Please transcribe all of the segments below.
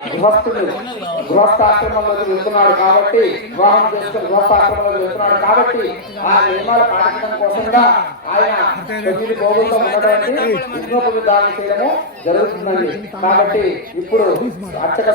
గృహస్థుడు గృహస్థాశ్రమంలోకి వెళ్తున్నాడు కాబట్టి, వివాహం చేసుకుని గృహస్థాశ్రమంలోకి వెళ్తున్నాడు కాబట్టి ఆ నియమాలు పాటించడం కోసంగా ఆయన 9 గోవులతో ఉన్నటువంటి యజ్ఞోపవీతాన్ని చేయడము జరుగుతుందండి. కాబట్టి ఇప్పుడు అర్చక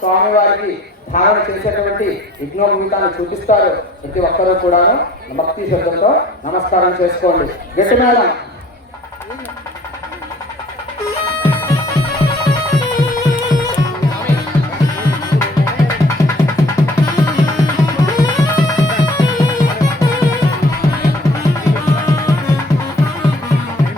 స్వామివారికి ధారణ చేసేటువంటి యజ్ఞోపవీతాన్ని చూపిస్తారు. ప్రతి ఒక్కరూ కూడాను భక్తి శ్రద్ధలతో నమస్కారం చేసుకోండి. గట్టి మేడం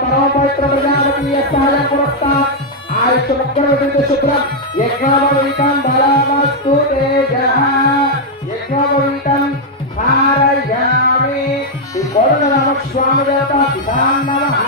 పరమపవిత్ర ప్రజాపతి ఆయుష్మగ్రవృద్ధ శుభ్రం యజ్ఞోపవీతం బలమస్తు తేజః యజ్ఞోపవీతం ధారయామి. శ్రీ కోదండరామస్వామి దేవత పితాన్ నమః.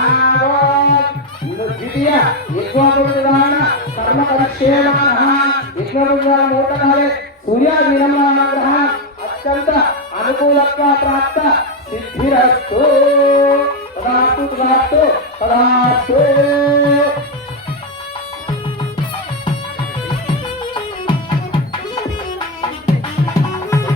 ద్వితీయ యజ్ఞోపవీతాన కర్మ పరిక్షేమానః యజ్ఞోపవీతాన మూర్తకాలే సూర్యాదీనమానగ్రహ అత్యంత అనుకూలత్వ ప్రాప్త సిద్ధిరస్తు. తదాస్తు తదాస్తు తదాస్తు.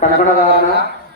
కంకణ ధారణ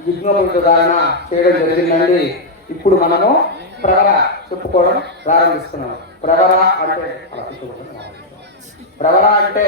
యజ్ఞోపవీత ధారణ చేయడం జరిగిందండి. ఇప్పుడు మనము ప్రవర చెప్పుకోవడం ప్రారంభిస్తున్నాం. ప్రవర అంటే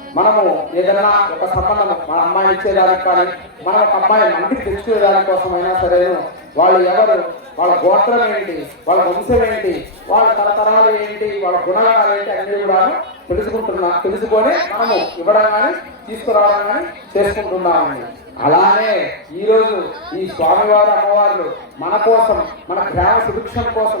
మనము ఏదైనా ఒక సంబంధం మన అమ్మాయిని ఇచ్చేదానికి కానీ, మనం ఒక అమ్మాయి మందికి తెచ్చుకునేదాని కోసమైనా సరేను, వాళ్ళు ఎవరు, వాళ్ళ గోత్రం ఏంటి, వాళ్ళ వంశం ఏంటి, వాళ్ళ తరతరాలు ఏంటి, వాళ్ళ గుణాలు ఏంటి అన్ని కూడా తెలుసుకొని మనము ఇవ్వడం కానీ తీసుకురావడం కానీ చేసుకుంటున్నామండి. అలానే ఈరోజు ఈ స్వామివారు అమ్మవార్లు మన కోసం, మన గ్రామ సుభిక్షం కోసం,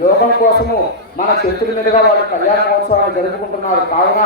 లోకం కోసము మన చేతుల మీదుగా వాళ్ళు కళ్యాణ మహోత్సవాలు జరుపుకుంటున్నారు. కావున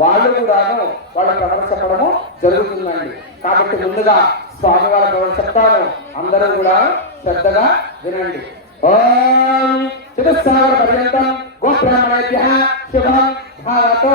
వాళ్ళు కూడాను వాళ్ళ ప్రవర్ చెప్పడము జరుగుతుందండి. కాబట్టి ముందుగా స్వామివారి ప్రవర్ చెప్తాను, అందరూ కూడా శ్రద్ధగా వినండి. ఓం చతుస్సాగర పర్యంతం గోబ్రాహ్మణేభ్యః శుభం భవతు.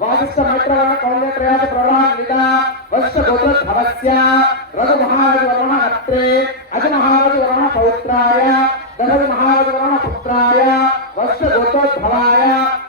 వాసిష్ఠ మైత్రవణ కౌల్య ప్రయాస ప్రవరాన్విత వశిష్ఠ గోత్రోద్భవస్య రఘు మహారాజు వరణ నత్రే అజ మహారాజు వరణ పౌత్రాయ దశరథ మహారాజు వరణ పుత్రాయ వశిష్ఠ గోత్రోద్భవాయ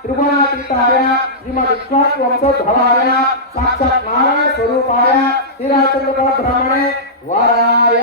త్రిగుణాతీతాయ శ్రీమద్ విష్ణు వంశోద్భవాయ సాక్షాత్ నారాయణ స్వరూపాయ శ్రీరామచంద్ర బ్రహ్మణే వరాయ.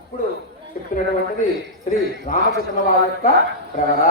ఇప్పుడు చెప్పినటువంటిది శ్రీ రామచంద్ర వారి యొక్క ప్రవర.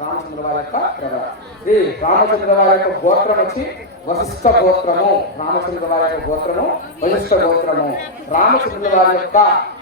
రామచంద్ర వారి యొక్క ప్రవర. శ్రీ రామచంద్ర వారి యొక్క గోత్రం వచ్చి వశిష్ఠ గోత్రము. రామచంద్ర వారి యొక్క గోత్రము వశిష్ఠ గోత్రము. రామచంద్ర వారి యొక్క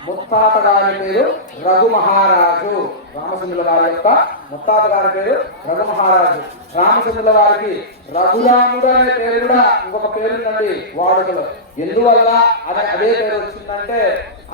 ముత్తాత గారి పేరు రఘు మహారాజు. రామచంద్ర వారి యొక్క ముత్తాత గారి పేరు రఘు మహారాజు. రామచంద్ర వారికి రఘురాముడు అనే పేరు కూడా ఇంకొక పేరుందండి వాడుకలో. ఎందువల్ల అదే పేరు వచ్చిందంటే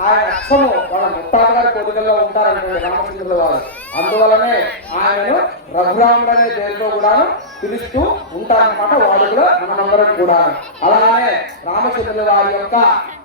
ఆయన అక్షము వాళ్ళ ముత్తాత గారి కోరికల్లో ఉంటారనుకోండి రామచంద్రుల వారు. అందువల్లనే ఆయనను రఘురాముడు అనే పేరుతో కూడా పిలుస్తూ ఉంటారన్నమాట వాడుకలో మనందరం కూడా. అలానే రామచంద్రుల వారి యొక్క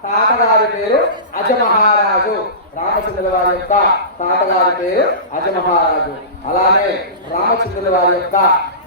తాతగారి పేరు అజమహారాజు. రామచంద్రుల వారి యొక్క తాతగారి పేరు అజమహారాజు. అలానే రామచంద్రుల వారి యొక్క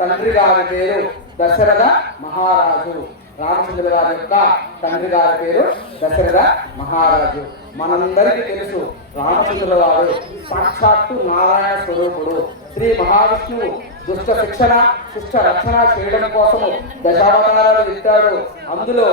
తండ్రి గారి పేరు దశరథ మహారాజు. రామచంద్ర గారి యొక్క తండ్రి గారి పేరు దశరథ మహారాజు. మనందరికీ తెలుసు రామచంద్రుల వారు సాక్షాత్తు నారాయణ స్వరూపుడు. శ్రీ మహావిష్ణువు దుష్ట శిక్షణ శిష్ట రక్షణ చేయడం కోసము దశావతారాలు ఎత్తాడు. అందులో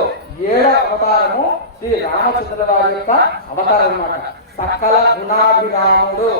7వ అవతారము శ్రీ రామచంద్ర వారి యొక్క అవతారం అన్నమాట. సకల గుణాభిరాముడు.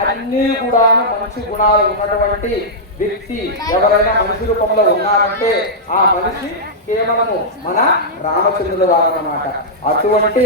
అన్ని కూడాను మంచి గుణాలు ఉన్నటువంటి వ్యక్తి ఎవరైనా మనిషి రూపంలో ఉన్నారంటే ఆ మనిషి కేవలము మన రామచంద్రుల వారు అన్నమాట. అటువంటి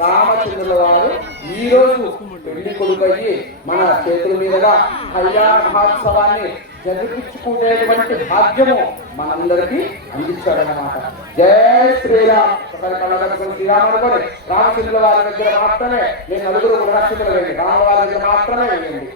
రామచంద్రుల వారు ఈ రోజు పెళ్లి కొడుకయ్యి మన చేతుల మీదుగా కళ్యాణ మహోత్సవాన్ని జరిపించుకునేటువంటి భాగ్యము మనందరికీ అందించాడనమాట. జై శ్రీరామ్. శ్రీరామ్ అనుకోని రామచంద్రుల వారి దగ్గర మాత్రమే నేను నలుగురు గుణరక్షకులు వేయండి, రామవారి దగ్గర మాత్రమే వేయండి,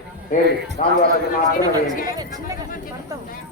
రామవారి దగ్గర మాత్రమే వేయండి.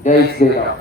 జై శ్రీరామ్.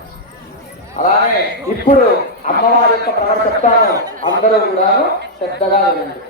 అలానే ఇప్పుడు అమ్మవారి యొక్క ప్రవర చెప్తాను, అందరూ కూడా శ్రద్ధగా వినండి.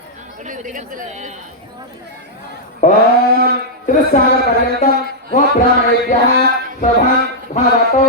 ఓం తిరుసాగర పర్యంతం గోబ్రాహ్మణేభ్యః శుభం భవతు.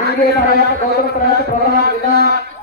అంగే పరయాత గౌతమ ప్రయాత ప్రధాన విద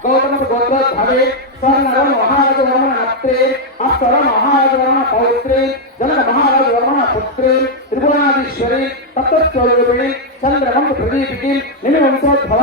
గౌతమ గోత్రోద్భవే స్వర్ణరం మహారాజ వర్మ నత్రే అప్సర మహారాజ వర్మ పౌత్రి జనక మహారాజ వర్మ పుత్రి త్రిభువనాధీశ్వరి తత్వస్వరూపిణి చంద్రవంశ ప్రదీపికి నిమివంశోద్భవ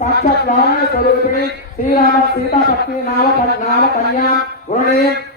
సాక్షాత్ నారాయణ స్వరూపిణి శ్రీరామ సీతాపత్ని నామ కన్యా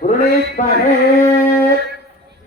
వృణీత్మహే.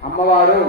అమ్మవారు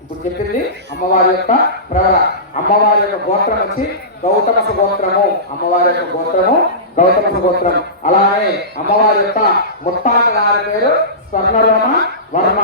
ఇప్పుడు చెప్పింది అమ్మవారి యొక్క ప్రవర. అమ్మవారి యొక్క గోత్రం వచ్చి గౌతమస గోత్రము. అమ్మవారి యొక్క గోత్రము గౌతమస గోత్రం. అలానే అమ్మవారి యొక్క ముత్తాత గారి పేరు స్వర్ణరోమ వర్మ.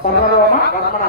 స్వర్ణరోమ వర్మణ.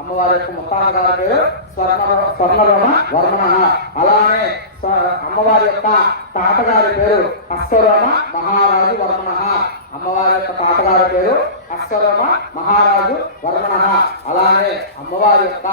అమ్మవారి యొక్క ముత్తాత గారి పేరు స్వర్ణరోమ వర్మణ. అలానే అమ్మవారి యొక్క తాతగారి పేరు అశ్వరోమ మహారాజు వర్మణ. అమ్మవారి యొక్క తాతగారి పేరు అశ్వరోమ మహారాజు వర్మణ. అలానే అమ్మవారి యొక్క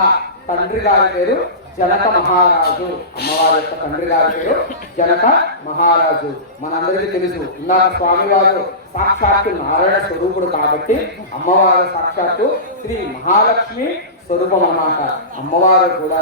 తండ్రి గారి పేరు జనక మహారాజు. అమ్మవారి యొక్క తండ్రి గారి పేరు జనక మహారాజు. మనందరికీ తెలుసు, ఇందాక స్వామివారు సాక్షాత్తు నారాయణ స్వరూపుడు కాబట్టి అమ్మవారు సాక్షాత్తు శ్రీ మహాలక్ష్మి స్వరూపం అన్నమాట. అమ్మవారు కూడా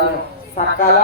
సకల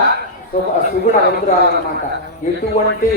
సుగుణవంతురాలన్నమాట. ఎటువంటి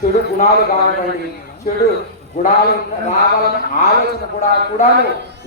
చెడు గుణాలు కానివ్వండి, చెడు గుణాలు రావాలన్న ఆలోచన కూడా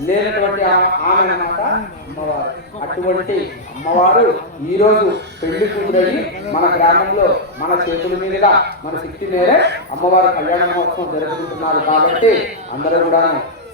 లేనటువంటి ఆమె అన్నమాట అమ్మవారు. అటువంటి అమ్మవారు ఈరోజు పెళ్లి కూతురని మన గ్రామంలో మన చేతుల మీదుగా మన శక్తి మేరే అమ్మవారు కళ్యాణ మహోత్సవం జరుపుకుంటున్నారు. కాబట్టి అందరూ కూడా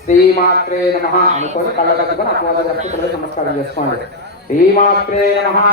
శ్రీమాత్రే నమః అనుకొని కళ్ళ కట్టుకొని అమ్మవారి నమస్కారం చేసుకోండి. శ్రీమాత్రే నమః.